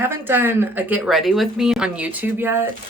haven't done a get ready with me on YouTube yet.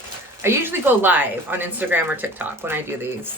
I usually go live on Instagram or TikTok when I do these.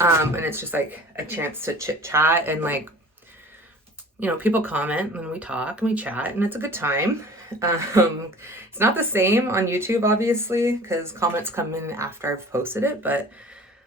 And it's just like a chance to chit chat and like, you know, people comment and then we talk and we chat and it's a good time. It's not the same on YouTube, obviously, because comments come in after I've posted it, but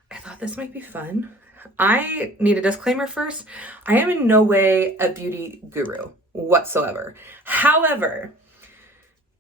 I thought this might be fun. I need a disclaimer first. I am in no way a beauty guru whatsoever. However,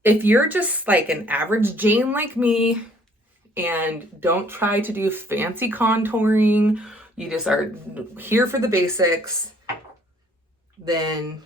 if you're just like an average Jane like me and don't try to do fancy contouring, you just are here for the basics, then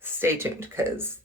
stay tuned because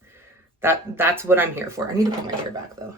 that's what I'm here for. I need to put my hair back though.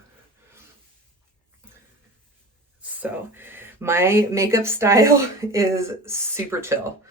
So my makeup style is super chill,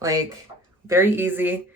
like very easy.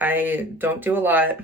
I don't do a lot.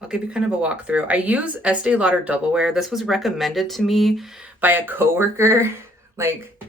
I'll give you kind of a walkthrough. I use Estee Lauder Double Wear. This was recommended to me by a coworker, like,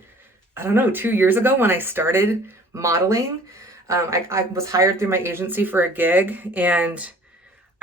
I don't know, 2 years ago when I started modeling. I was hired through my agency for a gig, and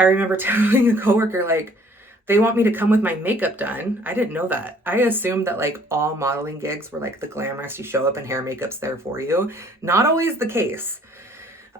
I remember telling a coworker, like, they want me to come with my makeup done. I didn't know that. I assumed that like all modeling gigs were like the glamorous, you show up and hair and makeup's there for you. Not always the case.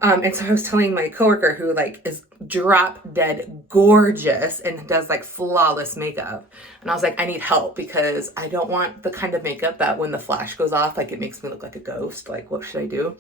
And so I was telling my coworker who like is drop dead gorgeous and does like flawless makeup. And I was like, I need help because I don't want the kind of makeup that when the flash goes off, like it makes me look like a ghost. Like, what should I do?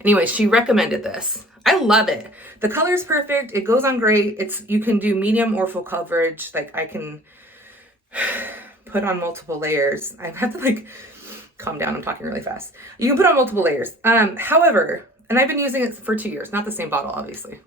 Anyway, she recommended this. I love it. The color's perfect. It goes on great. You can do medium or full coverage. Like I can put on multiple layers. I have to like calm down. I'm talking really fast. You can put on multiple layers. However, and I've been using it for 2 years, not the same bottle, obviously.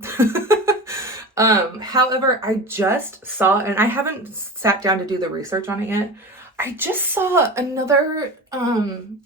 However, I just saw, and I haven't sat down to do the research on it yet. I just saw another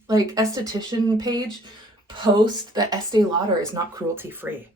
like esthetician page post that Estee Lauder is not cruelty free.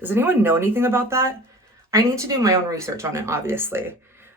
Does anyone know anything about that? I need to do my own research on it, obviously.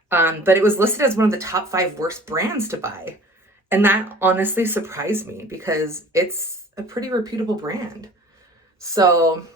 But it was listed as one of the top 5 worst brands to buy. And that honestly surprised me because it's a pretty reputable brand. So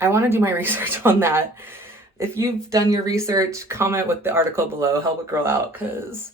I want to do my research on that. If you've done your research, comment with the article below, help a girl out, because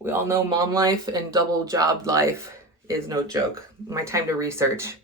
we all know mom life and double job life is no joke. My time to research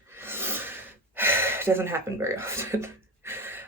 doesn't happen very often.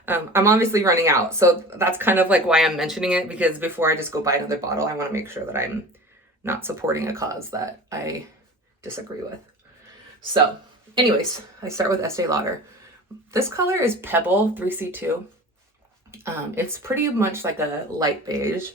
I'm obviously running out, so that's kind of like why I'm mentioning it, because before I just go buy another bottle, I want to make sure that I'm not supporting a cause that I disagree with. So anyways, I start with Estee Lauder. This color is Pebble 3C2. It's pretty much like a light beige.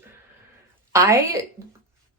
I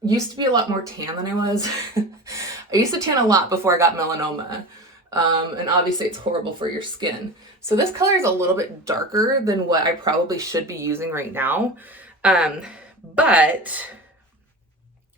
used to be a lot more tan than I was. I used to tan a lot before I got melanoma. And obviously it's horrible for your skin. So this color is a little bit darker than what I probably should be using right now. But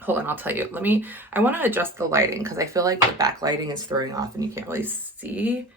hold on, I'll tell you. I want to adjust the lighting because I feel like the backlighting is throwing off and you can't really see.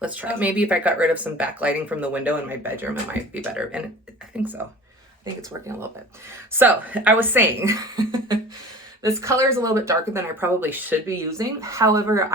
Let's try. Maybe if I got rid of some backlighting from the window in my bedroom, it might be better. And I think so. I think it's working a little bit. So I was saying, this color is a little bit darker than I probably should be using. However,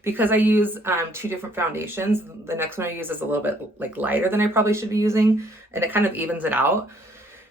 because I use 2 different foundations, the next one I use is a little bit like lighter than I probably should be using, and it kind of evens it out.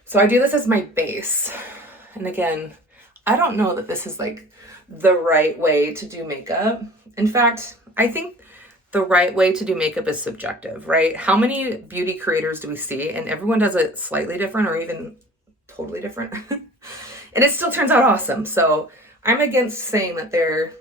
So I do this as my base. And again, I don't know that this is like the right way to do makeup. In fact, I think the right way to do makeup is subjective, right? How many beauty creators do we see? And everyone does it slightly different or even totally different. And it still turns out awesome. So I'm against saying that there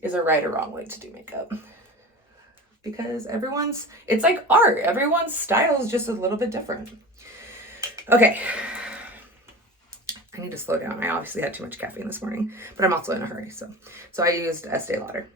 is a right or wrong way to do makeup. Because it's like art. Everyone's style is just a little bit different. Okay. I need to slow down. I obviously had too much caffeine this morning, but I'm also in a hurry. So I used Estee Lauder.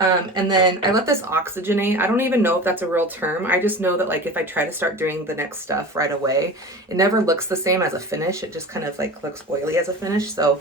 And then I let this oxygenate. I don't even know if that's a real term. I just know that like if I try to start doing the next stuff right away, it never looks the same as a finish. It just kind of like looks oily as a finish. So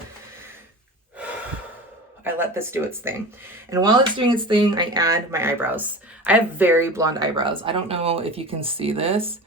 I let this do its thing. And while it's doing its thing, I add my eyebrows. I have very blonde eyebrows. I don't know if you can see this.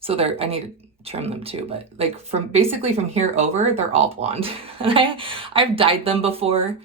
So I need to trim them too, but like basically from here over, they're all blonde. And I've dyed them before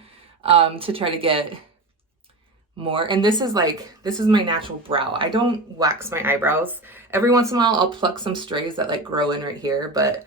to try to get more. And this is my natural brow. I don't wax my eyebrows. Every once in a while I'll pluck some strays that like grow in right here, but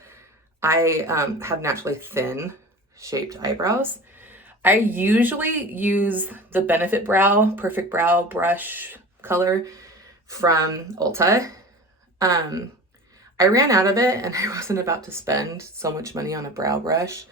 I have naturally thin shaped eyebrows. I usually use the Benefit Brow Perfect Brow brush color from Ulta. I ran out of it and I wasn't about to spend so much money on a brow brush.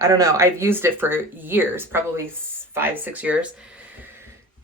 I don't know. I've used it for years, probably 5-6 years.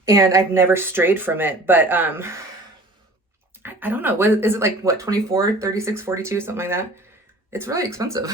And I've never strayed from it, but I don't know. What is it, like, what, 24, 36, 42, something like that? It's really expensive.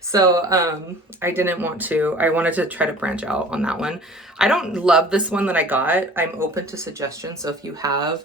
So I wanted to try to branch out on that one. I don't love this one that I got. I'm open to suggestions. So if you have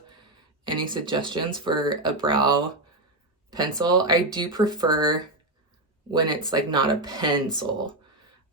any suggestions for a brow pencil, I do prefer when it's like not a pencil.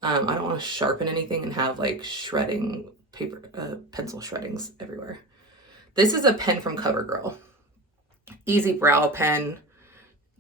I don't want to sharpen anything and have like shredding paper, pencil shreddings everywhere. This is a pen from Covergirl. Easy brow pen.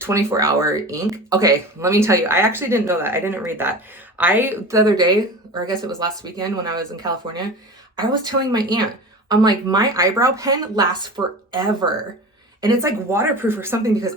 24-hour ink. Okay, let me tell you, I actually didn't know that. I didn't read that. The other day, or I guess it was last weekend when I was in California, I was telling my aunt, I'm like, my eyebrow pen lasts forever. And it's like waterproof or something, because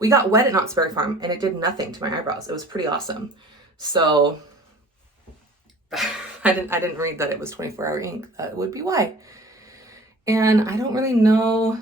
we got wet at Knott's Berry Farm and it did nothing to my eyebrows. It was pretty awesome. So I didn't read that it was 24-hour ink. That would be why. And I don't really know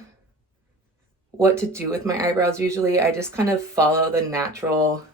what to do with my eyebrows usually. I just kind of follow the natural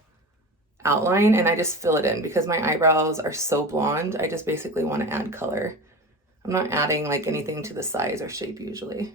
outline and I just fill it in because my eyebrows are so blonde. I just basically want to add color. I'm not adding like anything to the size or shape usually.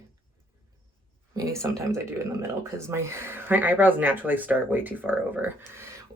Maybe sometimes I do in the middle because my eyebrows naturally start way too far over.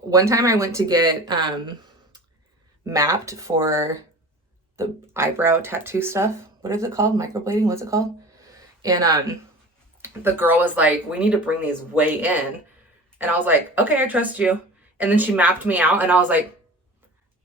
One time I went to get mapped for the eyebrow tattoo stuff. What is it called? Microblading? What's it called? And the girl was like, we need to bring these way in. And I was like, okay, I trust you. And then she mapped me out and I was like,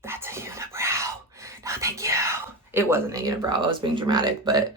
that's a unibrow. No, thank you. It wasn't a unibrow. I was being dramatic, but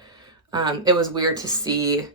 it was weird to see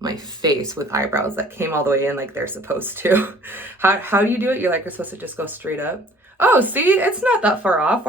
my face with eyebrows that came all the way in like they're supposed to. How do you do it? You're supposed to just go straight up. Oh, see, it's not that far off.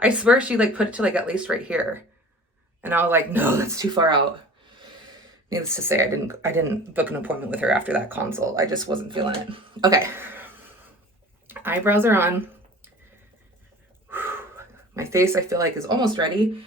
I swear she like put it to like at least right here. And I was like, no, that's too far out. Needless to say, I didn't book an appointment with her after that consult. I just wasn't feeling it. Okay. Eyebrows are on. My face, I feel like, is almost ready.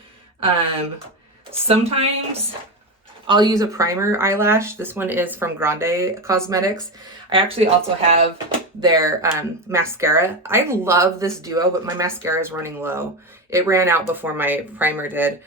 Sometimes I'll use a primer eyelash. This one is from Grande Cosmetics. I actually also have their mascara. I love this duo, but my mascara is running low. It ran out before my primer did.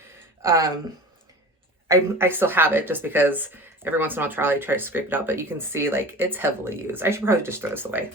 I still have it just because every once in a while I try to scrape it out, but you can see like it's heavily used. I should probably just throw this away.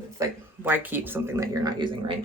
It's like, why keep something that you're not using, right?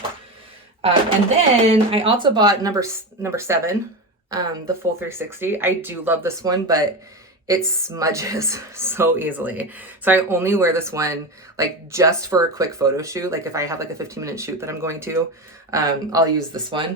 And then I also bought number 7, the full 360. I do love this one, but it smudges so easily. So I only wear this one like just for a quick photo shoot. Like if I have like a 15-minute shoot that I'm going to, I'll use this one.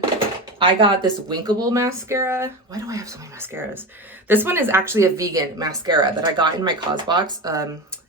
I got this Winkable mascara. Why do I have so many mascaras? This one is actually a vegan mascara that I got in my Cos box.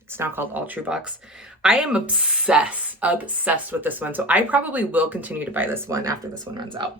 It's now called All True Box. I am obsessed with this one. So I probably will continue to buy this one after this one runs out.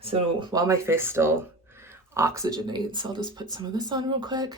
So while my face still oxygenates, I'll just put some of this on real quick.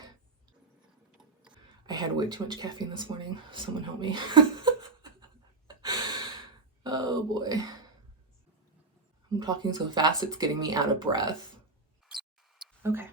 I had way too much caffeine this morning. Someone help me. Oh boy. I'm talking so fast, it's getting me out of breath. Okay.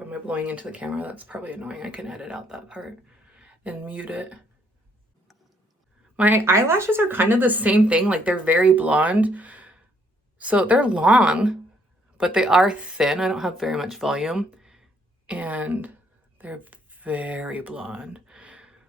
Am I blowing into the camera? That's probably annoying. I can edit out that part and mute it. My eyelashes are kind of the same thing. Like they're very blonde. So they're long, but they are thin. I don't have very much volume and they're very blonde.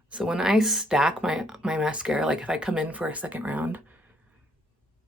So when I stack my mascara, like if I come in for a second round,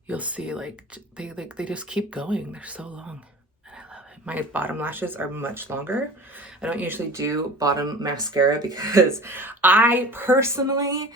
you'll see like they just keep going. They're so long and I love it. My bottom lashes are much longer. I don't usually do bottom mascara because I personal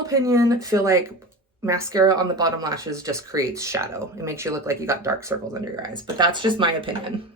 opinion, feel like mascara on the bottom lashes just creates shadow. It makes you look like you got dark circles under your eyes, but that's just my opinion.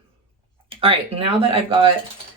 All right, now that I've got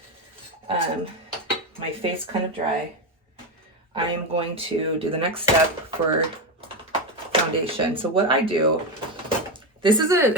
my face kind of dry, I am going to do the next step for foundation. So what I do, this is a,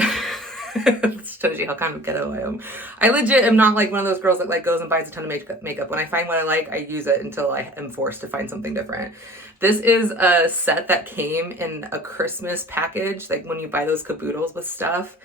this shows you how kind of ghetto I am. I legit am not like one of those girls that like goes and buys a ton of makeup. When I find what I like, I use it until I am forced to find something different. This is a set that came in a Christmas package, like when you buy those caboodles with stuff.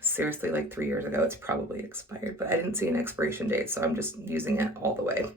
Seriously, like 3 years ago, it's probably expired, but I didn't see an expiration date, so I'm just using it all the way.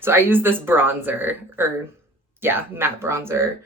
So I use this bronzer, or yeah, matte bronzer,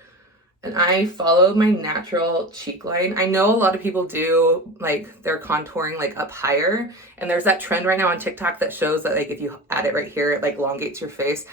and I followed my natural cheek line. I know a lot of people do like their contouring like up higher, and there's that trend right now on TikTok that shows that like if you add it right here, it like elongates your face.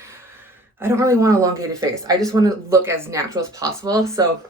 I don't really want an elongated face. I just want to look as natural as possible. So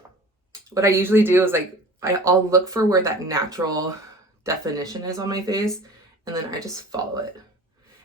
what I usually do is like I'll look for where that natural definition is on my face, and then I just follow it.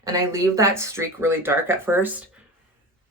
And I leave that streak really dark at first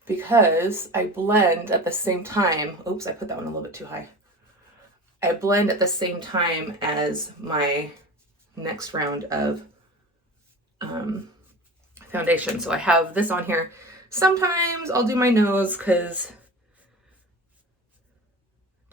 because I blend at the same time. Oops, I put that one a little bit too high. I blend at the same time as my next round of foundation. So I have this on here. Sometimes I'll do my nose because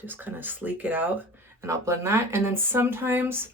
just kind of sleek it out, and I'll blend that. And then sometimes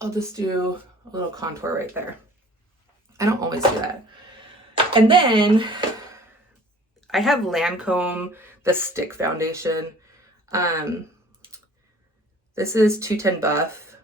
I'll just do a little contour right there. I don't always do that. And then I have Lancome, the stick foundation. This is 210 Buff.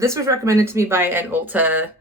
This was recommended to me by an Ulta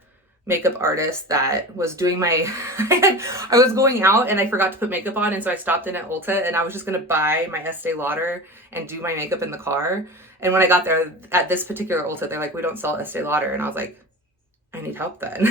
makeup artist that was doing my, I was going out and I forgot to put makeup on, and so I stopped in at Ulta and I was just gonna buy my Estee Lauder and do my makeup in the car. And when I got there at this particular Ulta, they're like, we don't sell Estee Lauder. And I was like, I need help then.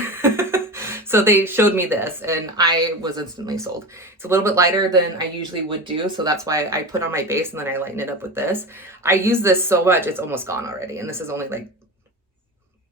So they showed me this and I was instantly sold. It's a little bit lighter than I usually would do, so that's why I put on my base and then I lighten it up with this. I use this so much, it's almost gone already, and this is only like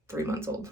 3 months old.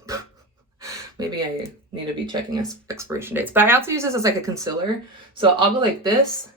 Maybe I need to be checking expiration dates. But I also use this as like a concealer. So I'll go like this,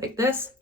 like this,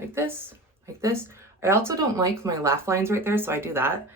like this, like this. I also don't like my laugh lines right there, so I do that.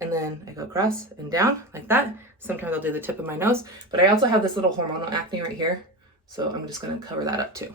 And then I go across and down like that. Sometimes I'll do the tip of my nose, but I also have this little hormonal acne right here. So I'm just gonna cover that up too.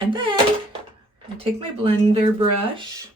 And then I take my blender brush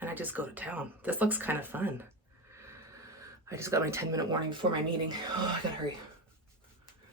and I just go to town. This looks kind of fun. I just got my 10-minute warning before my meeting. Oh, I gotta hurry.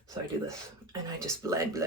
So I do this and I just blend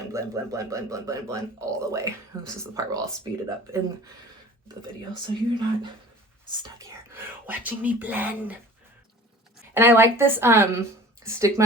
all the way. And this is the part where I'll speed it up in the video so you're not stuck here watching me blend. And I like this stick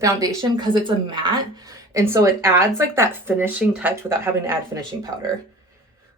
foundation because it's a matte, and so it adds like that finishing touch without having to add finishing powder.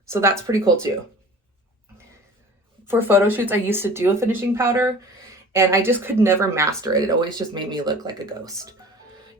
So that's pretty cool too. For photo shoots, I used to do a finishing powder and I just could never master it. It always just made me look like a ghost.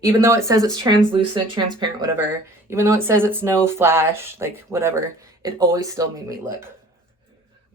Even though it says it's translucent, transparent, whatever, even though it says it's no flash, like whatever, it always still made me look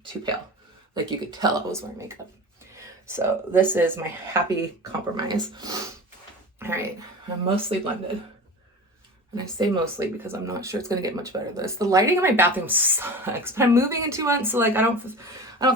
too pale. Like you could tell I was wearing makeup. So this is my happy compromise. All right, I'm mostly blended. And I say mostly because I'm not sure it's gonna get much better than this. The lighting in my bathroom sucks, but I'm moving in 2 months, so like I don't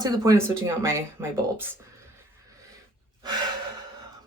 see the point of switching out my bulbs.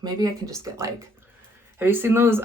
Maybe I can just get like, have you seen those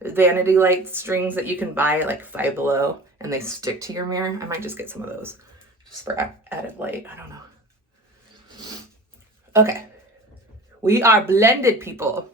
vanity light strings that you can buy at like Five Below and they stick to your mirror? I might just get some of those just for added light. I don't know. Okay, we are blended, people.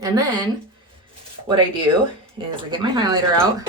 And then what I do is I get my highlighter out.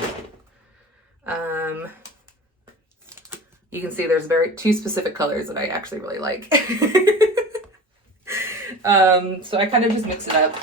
You can see there's two specific colors that I actually really like. So I kind of just mix it up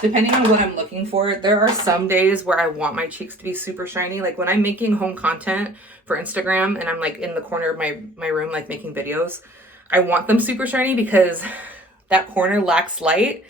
depending on what I'm looking for. There are some days where I want my cheeks to be super shiny. Like when I'm making home content for Instagram and I'm like in the corner of my room, like making videos, I want them super shiny because that corner lacks light.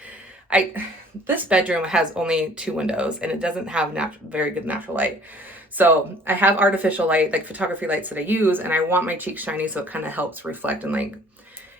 This bedroom has only 2 windows and it doesn't have very good natural light. So I have artificial light, like photography lights that I use, and I want my cheeks shiny so it kind of helps reflect and like,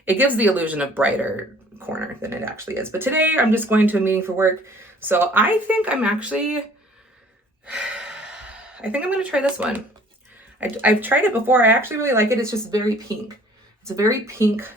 it gives the illusion of brighter corner than it actually is. But today I'm just going to a meeting for work. So I think I'm gonna try this one. I've tried it before. I actually really like it. It's just very pink. It's a very pink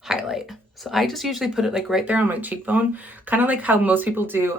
highlight. So I just usually put it like right there on my cheekbone, kind of like how most people do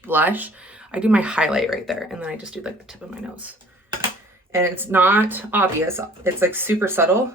blush. I do my highlight right there, and then I just do like the tip of my nose. And it's not obvious. It's like super subtle,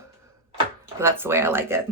but that's the way I like it.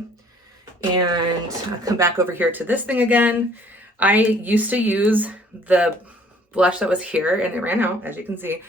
And I'll come back over here to this thing again. I used to use the blush that was here, and it ran out, as you can see.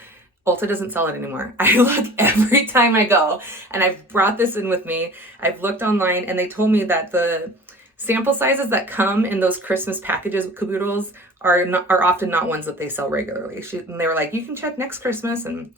Ulta doesn't sell it anymore. I look every time I go, and I've brought this in with me. I've looked online, and they told me that the sample sizes that come in those Christmas packages with caboodles are often not ones that they sell regularly. And they were like, you can check next Christmas, and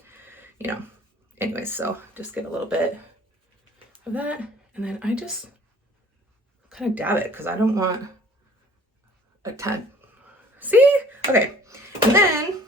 you know, anyways, so just get a little bit of that, and then I just kind of dab it because I don't want a ton. See? Okay, and then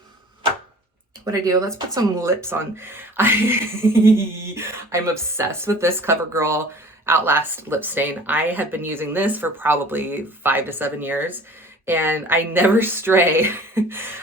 what I do, let's put some lips on. I'm obsessed with this CoverGirl Outlast Lip Stain. I have been using this for probably 5 to 7 years, and I never stray.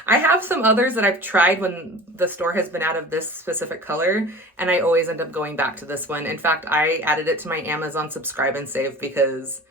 I have some others that I've tried when the store has been out of this specific color, and I always end up going back to this one. In fact, I added it to my Amazon subscribe and save because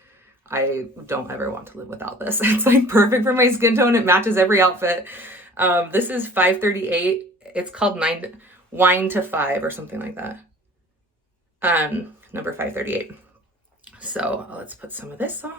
I don't ever want to live without this. It's like perfect for my skin tone. It matches every outfit. This is 538. It's called Wine to 5 or something like that. Number 538. So let's put some of this on.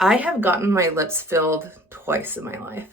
I have gotten my lips filled twice in my life,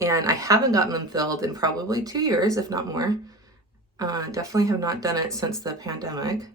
and I haven't gotten them filled in probably 2 years, if not more. Definitely have not done it since the pandemic.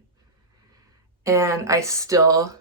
And I still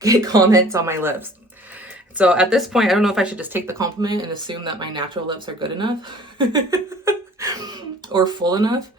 get comments on my lips. So at this point, I don't know if I should just take the compliment and assume that my natural lips are good enough or full enough,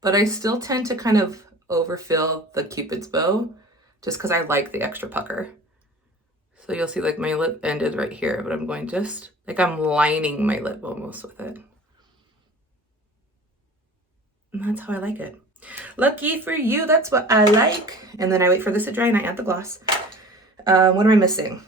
but I still tend to kind of overfill the Cupid's bow just because I like the extra pucker. So you'll see like my lip ended right here, but I'm going just, like I'm lining my lip almost with it. And that's how I like it. Lucky for you, that's what I like. And then I wait for this to dry and I add the gloss. What am I missing?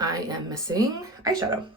I am missing eyeshadow.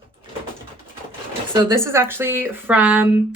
So this is actually from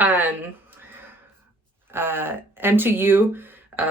M2U,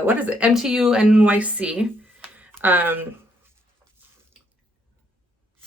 what is it? M2U NYC.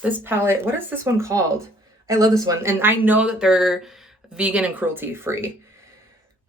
This palette, what is this one called? I love this one. And I know that they're vegan and cruelty free.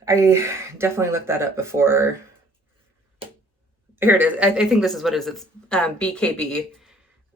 I definitely looked that up before. Here it is. I think this is what it is. It's BKB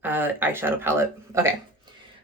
eyeshadow palette. Okay.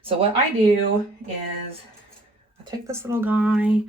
So what I do is I take this little guy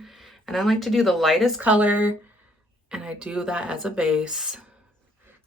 and I like to do the lightest color, and I do that as a base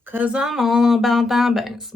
because I'm all about that base,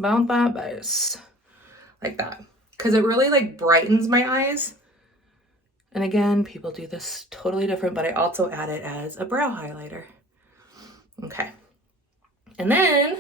like that. Because it really like brightens my eyes. And again, people do this totally different, but I also add it as a brow highlighter. Okay. And then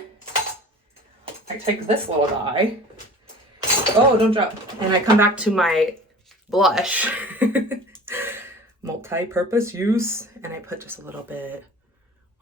I take this little guy. Oh, don't drop. And I come back to my blush. Multi-purpose use. And I put just a little bit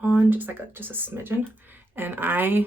on, just like just a smidgen. And I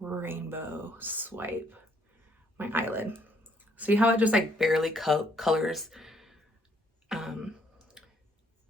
rainbow swipe my eyelid. See how it just like barely colors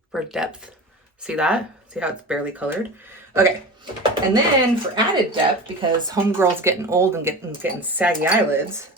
for depth? See that? See how it's barely colored? Okay. And then for added depth, because homegirl's getting old and getting saggy eyelids,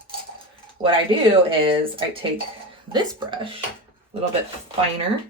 what I do is I take this brush, a little bit finer,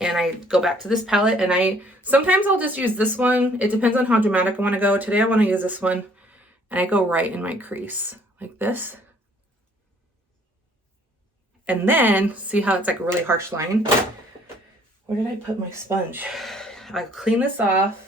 and I go back to this palette, and sometimes I'll just use this one. It depends on how dramatic I want to go. Today I want to use this one, and I go right in my crease like this. And then see how it's like a really harsh line? Where did I put my sponge? I'll clean this off.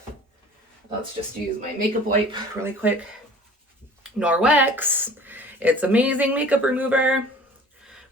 Let's just use my makeup wipe really quick. Norwex. It's amazing makeup remover.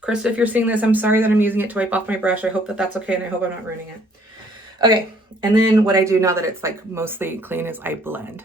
Krista, if you're seeing this, I'm sorry that I'm using it to wipe off my brush. I hope that that's okay, and I hope I'm not ruining it. Okay, and then what I do now that it's like mostly clean is I blend.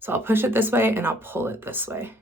So I'll push it this way and I'll pull it this way.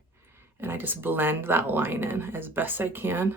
And I just blend that line in as best I can.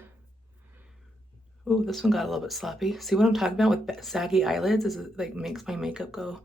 Oh, this one got a little bit sloppy. See what I'm talking about with saggy eyelids? Is it like makes my makeup go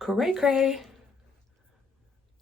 cray cray.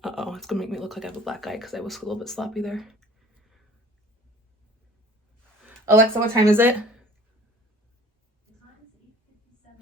Uh-oh, it's gonna make me look like I have a black eye because I was a little bit sloppy there. Alexa, what time is it?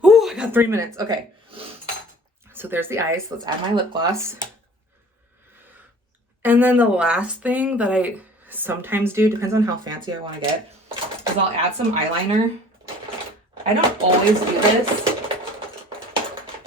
Ooh, I got 3 minutes. Okay. So there's the eyes. Let's add my lip gloss. And then the last thing that I sometimes do, depends on how fancy I want to get, is I'll add some eyeliner. I don't always do this.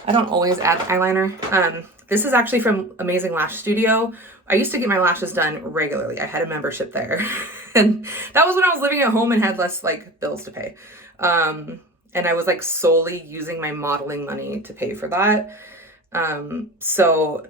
I don't always add eyeliner. This is actually from Amazing Lash Studio. I used to get my lashes done regularly. I had a membership there. And that was when I was living at home and had less like bills to pay. And I was like solely using my modeling money to pay for that. So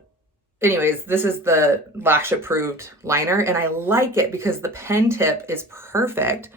anyways, this is the Lash approved liner and I like it because the pen tip is perfect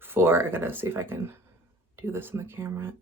for, I gotta see if I can do this in the camera.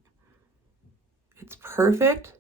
It's perfect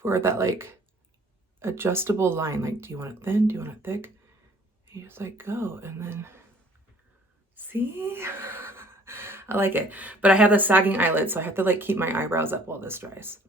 for that like adjustable line. Like, do you want it thin? Do you want it thick? You just like go and then see? I like it. But I have the sagging eyelid, so I have to like keep my eyebrows up while this dries.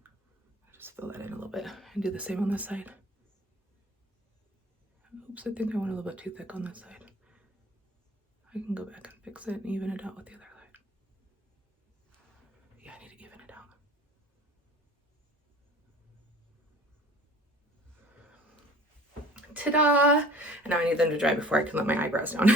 Just fill that in a little bit and do the same on this side. Oops, I think I went a little bit too thick on this side. I can go back and fix it and even it out with the other side. Yeah, I need to even it out. Ta-da! And now I need them to dry before I can let my eyebrows down.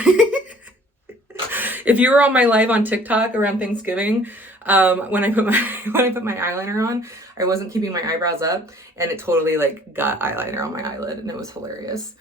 If you were on my live on TikTok around Thanksgiving, when I put my eyeliner on, I wasn't keeping my eyebrows up, and it totally like got eyeliner on my eyelid, and it was hilarious.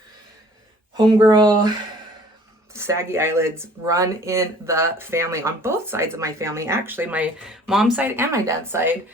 Homegirl, saggy eyelids run in the family on both sides of my family, actually, my mom's side and my dad's side.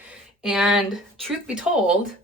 And truth be told,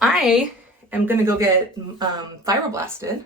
I am gonna go get thyroblasted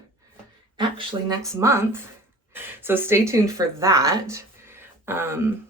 actually next month. So stay tuned for that. And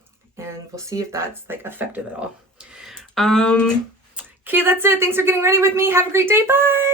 we'll see if that's like effective at all. Okay, that's it. Thanks for getting ready with me. Have a great day. Bye.